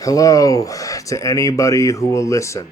Hello to anybody who will listen.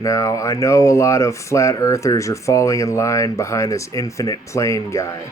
Now, I know a lot of flat earthers are falling in line behind this infinite plane guy.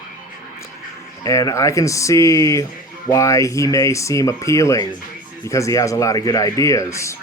And I can see why he may seem appealing because he has a lot of good ideas.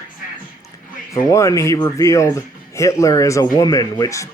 For one, he revealed Hitler as a woman, which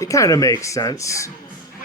it kind of makes sense.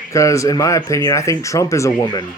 Because, in my opinion, I think Trump is a woman.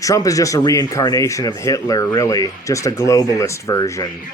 Trump is just a reincarnation of Hitler, really. Just a globalist version.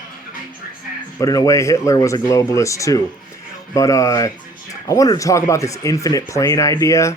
But in a way, Hitler was a globalist too. But I wanted to talk about this infinite plane idea,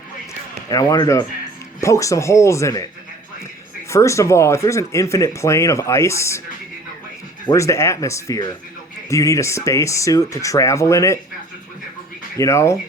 and I wanted to poke some holes in it. First of all, if there's an infinite plane of ice, where's the atmosphere? Do you need a spacesuit to travel in it? You know?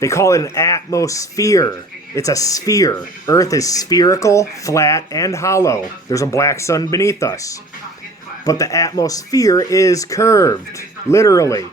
They call it an atmosphere. It's a sphere. Earth is spherical, flat, and hollow. There's a black sun beneath us. But the atmosphere is curved, literally.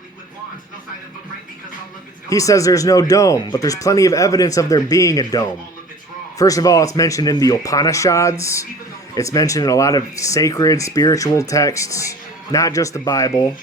He says there's no dome, but there's plenty of evidence of there being a dome. First of all, it's mentioned in the Upanishads. It's mentioned in a lot of sacred, spiritual texts, not just the Bible.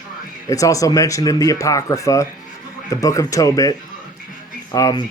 It's also mentioned in the Apocrypha, the Book of Tobit,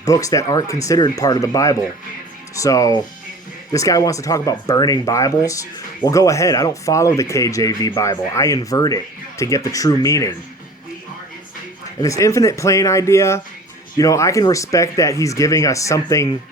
books that aren't considered part of the Bible. So, this guy wants to talk about burning Bibles. Well, go ahead. I don't follow the KJV Bible. I invert it to get the true meaning. And this infinite plane idea, I can respect that he's giving us something,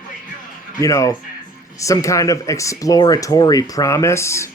some kind of exploratory promise.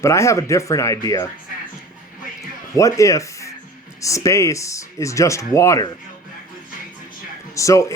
But I have a different idea. What if space is just water? So,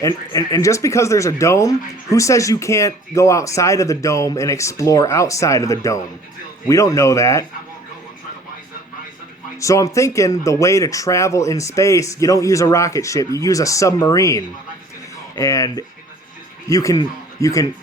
and just because there's a dome, who says you can't go outside of the dome and explore outside of the dome? We don't know that. So I'm thinking the way to travel in space, you don't use a rocket ship, you use a submarine. And you can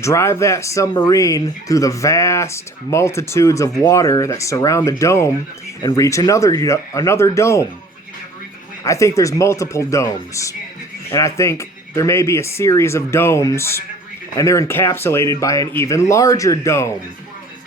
drive that submarine through the vast multitudes of water that surround the dome and reach another dome. I think there's multiple domes. And I think there may be a series of domes, and they're encapsulated by an even larger dome.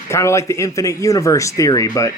Kind of like the infinite universe theory, but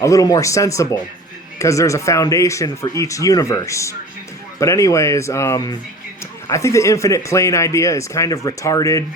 a little more sensible, because there's a foundation for each universe. But anyways, I think the infinite plane idea is kind of retarded.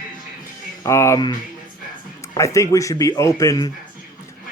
I think we should be open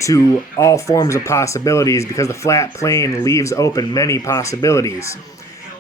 to all forms of possibilities, because the flat plane leaves open many possibilities.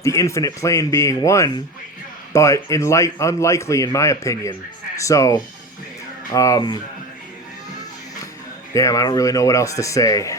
The infinite plane being one, but unlikely in my opinion. So, damn, I don't really know what else to say.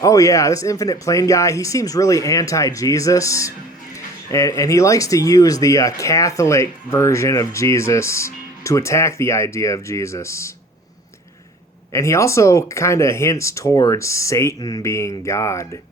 Oh yeah, this infinite plane guy, he seems really anti-Jesus. And he likes to use the Catholic version of Jesus to attack the idea of Jesus. And he also kind of hints towards Satan being God.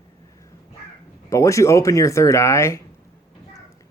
But once you open your third eye,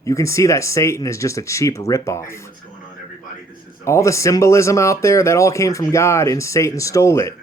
you can see that Satan is just a cheap ripoff. Hey, what's going on, everybody? All the symbolism out there, that all came from God, and Satan stole it.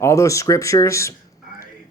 All those scriptures,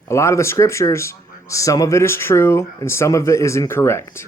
a lot of the scriptures, some of it is true, and some of it is incorrect.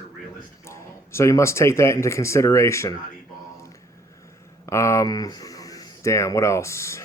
So you must take that into consideration. Damn, what else?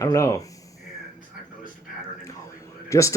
I don't know. Just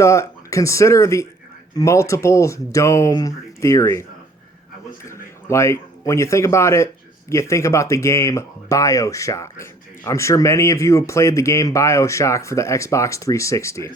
consider the multiple dome theory. Like, when you think about it, you think about the game BioShock. I'm sure many of you have played the game BioShock for the Xbox 360.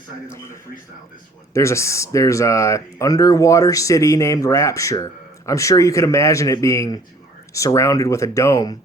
There's a underwater city named Rapture. I'm sure you could imagine it being surrounded with a dome,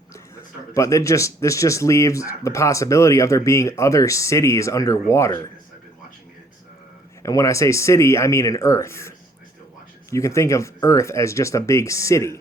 but this just leaves the possibility of there being other cities underwater. And when I say city, I mean an Earth. You can think of Earth as just a big city.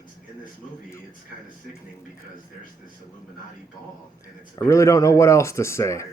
I really don't know what else to say.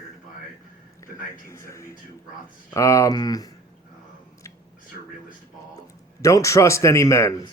Don't trust any men.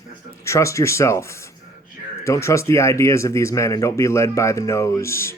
Trust yourself. Don't trust the ideas of these men, and don't be led by the nose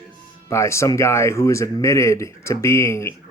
by some guy who is admitted to being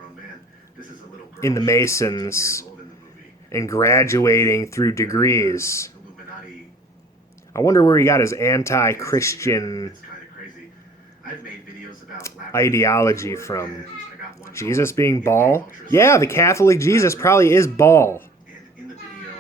in the Masons and graduating through degrees. I wonder where he got his anti-Christian ideology from Jesus being Baal. Yeah, the Catholic Jesus probably is Baal.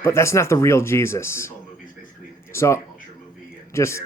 But that's not the real Jesus. So, just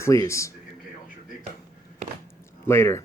please. Later.